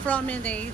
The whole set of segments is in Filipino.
Promenade.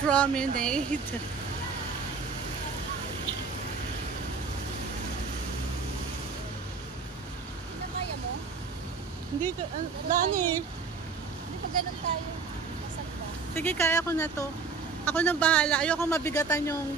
Promenade. Kaya mo? Hindi, Lani. Hindi pa ganun tayo. Masal pa. Sige, kaya ko na to. Ako nang bahala. Ayoko mabigatan yung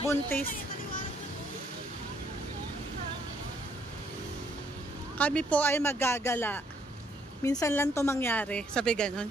buntis. Kami po ay magagala. Minsan lang to mangyari. Sabi ganon.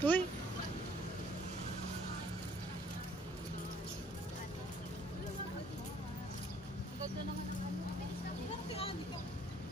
Uy.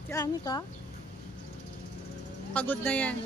Si Anika? Pagod na yan.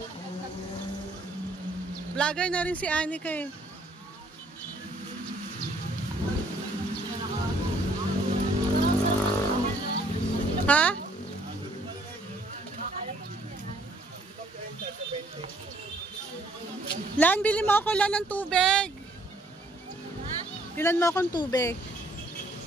Vlogger na rin si Anika eh. Ha? Lan, bili mo ako lang ng tubig. Bilan mo akong tubig.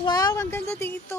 Wow, ang ganda dito.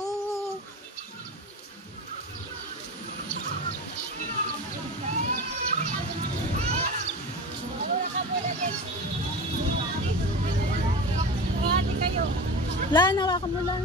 Lan, hawakan mo lang.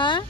Ha?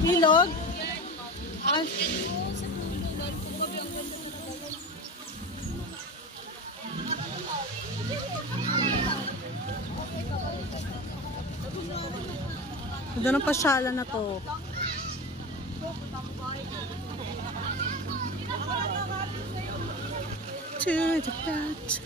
Bilog? Ganda ng pasyalan na to. To the battle.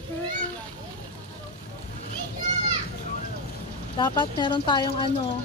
Dapat meron tayong ano.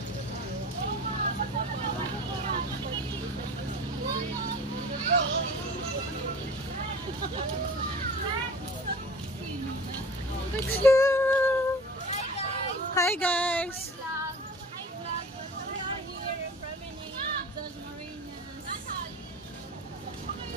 Hi guys.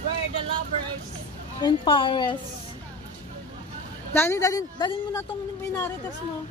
We're the lovers. In Paris. Dani, dalin mo na tong minaritas mo.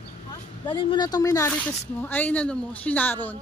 Dalin mo na tong minaritas mo. Ay, inano mo, Sharon.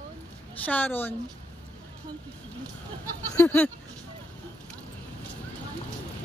Sharon.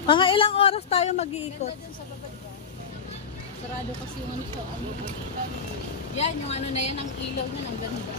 Mga ilang oras tayo mag-iikot? Sarado kasi yung ano. Yan, yung ano na yan, ang ilaw na, ang ganda.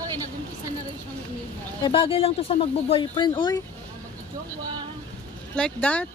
Bakit, nag-umpisa na rin siyang ilaw. Eh, bagay lang to sa magbo-boyfriend, uy. Mag-jowa. Like that.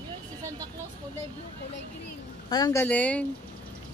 Yun, si Santa Claus, kulay blue, kulay green. Ay, ang galing.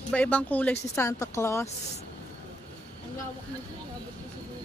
Iba-ibang kulay si Santa Claus. Ang lawak na siya, abot ko siguro.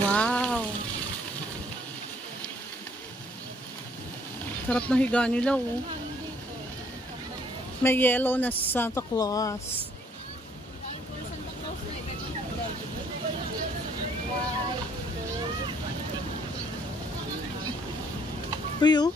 Wow. Sarap na higa nila, oh. May yellow na Santa Claus. Uy, oh.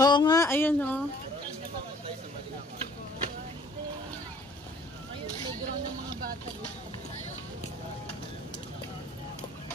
Oo nga, ayun, oh.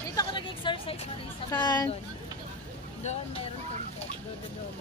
Dito ako nag-exercise, Marisa. Saan? Doon, meron content. Doon.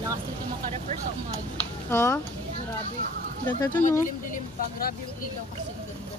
Lakas dito makara-per sa umaga. Oh, Grabe. ganda dun, oh. Madilim-dilim pa. Grabe yung ilaw kasi ganda.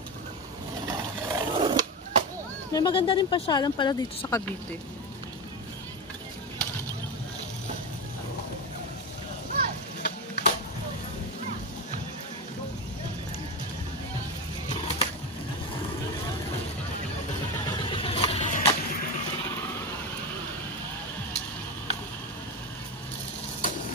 May maganda rin pasyalan pala dito sa Cavite.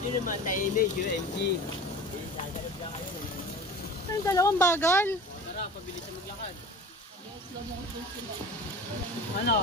Hindi naman nainig yung MG. Ay, dalawang bagal. Tara, pabilis sa maglakad. Ano?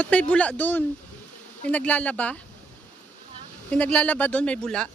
Ba't may bula dun? May naglalaba? May naglalaba dun, may bula?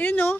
Ayun, oh.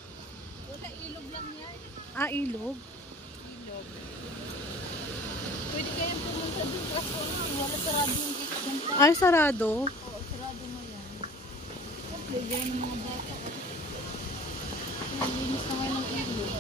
Wala, ilog lang yan. Ah, ilog. Ilog. Pwede kayang pumunta doon kaso wala sarado yung gate dyan. Ay, sarado. Oo, sarado mo yan. Pwede ng mga bata. Nalinis na ngayon ng ilog.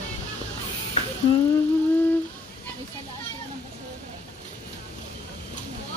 May salaan sila ng basura.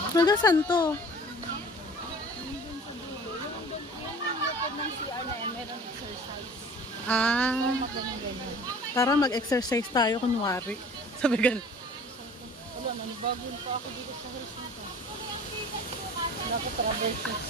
Nagasan to? Yung dun sa dulo. Yung method ng CR na yan, meron exercise. Ah, Magaling-galing. para mag-exercise tayo kunwari. Sabi ganun. Wala, nanibagon pa ako dito sa health nito. Wala ko travel shoes.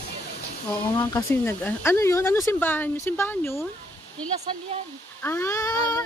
Oo nga kasi ano yun? Ano simbahan yun? Simbahan yun? Dilasal yan. Ah,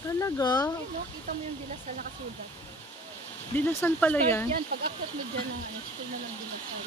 talaga? No, kita mo yung dilasal na kasugat. Dinasal pala Start yan. yan. Pag akit mo dyan ng school na lang dilasal.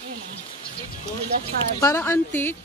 Ayun ah. Dilasal. Parang antique.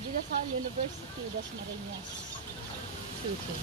Dilasal University, Das Marinas. City.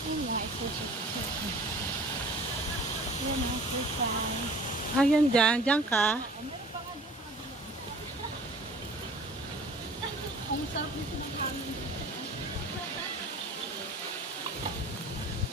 Ayun nga, exercise. Ayun ah, exercise. Ayan dyan. Dyan ka. Meron pa nga doon sa kabila. Ang sarap dito ng hangin dito.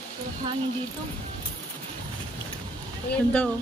Sarap hangin dito. Ganda oh.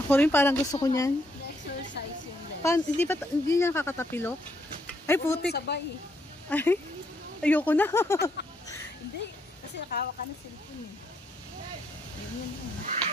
Ako rin parang gusto ko niyan. Exercise yun din. Hindi niya nakakatapilok? Ay, putik. Sabay. Ay, ayoko na. Hindi. Kasi nakawak ka ng cellphone eh.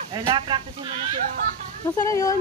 Eh, practice mo na sila. Nasaan na yun?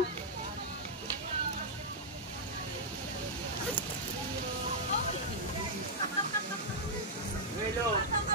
Hello.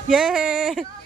Yay!